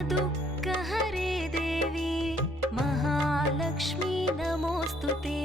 दुःखहरे देवी महालक्ष्मी नमोस्तुते।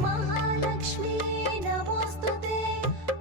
महालक्ष्मी नमोस्तुते,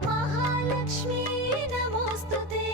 महालक्ष्मी नमोस्तुते,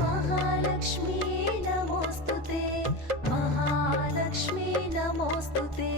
महालक्ष्मी नमोस्तुते, महालक्ष्मी नमोस्तुते।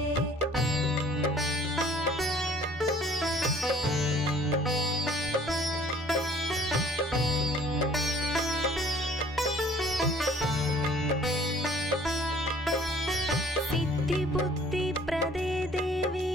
बुद्धिप्रदे देवी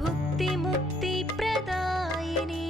भुक्तिमुक्तिप्रदायिनी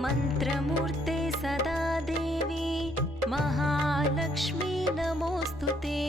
मन्त्रमूर्ते सदा देवी महालक्ष्मी नमोस्तुते।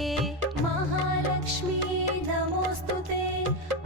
महालक्ष्मी नमोस्तुते,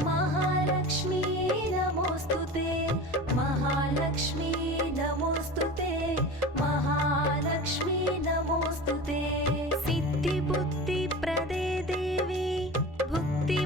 महालक्ष्मी नमोस्तुते, महालक्ष्मी नमोस्तुते, महालक्ष्मी नमोस्तुते। सिद्धिबुद्धिप्रदे देवी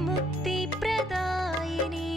मुक्तिप्रदायिनी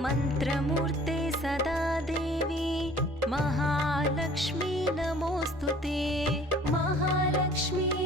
मन्त्रमूर्ते सदा देवी महालक्ष्मी नमोस्तुते। महालक्ष्मी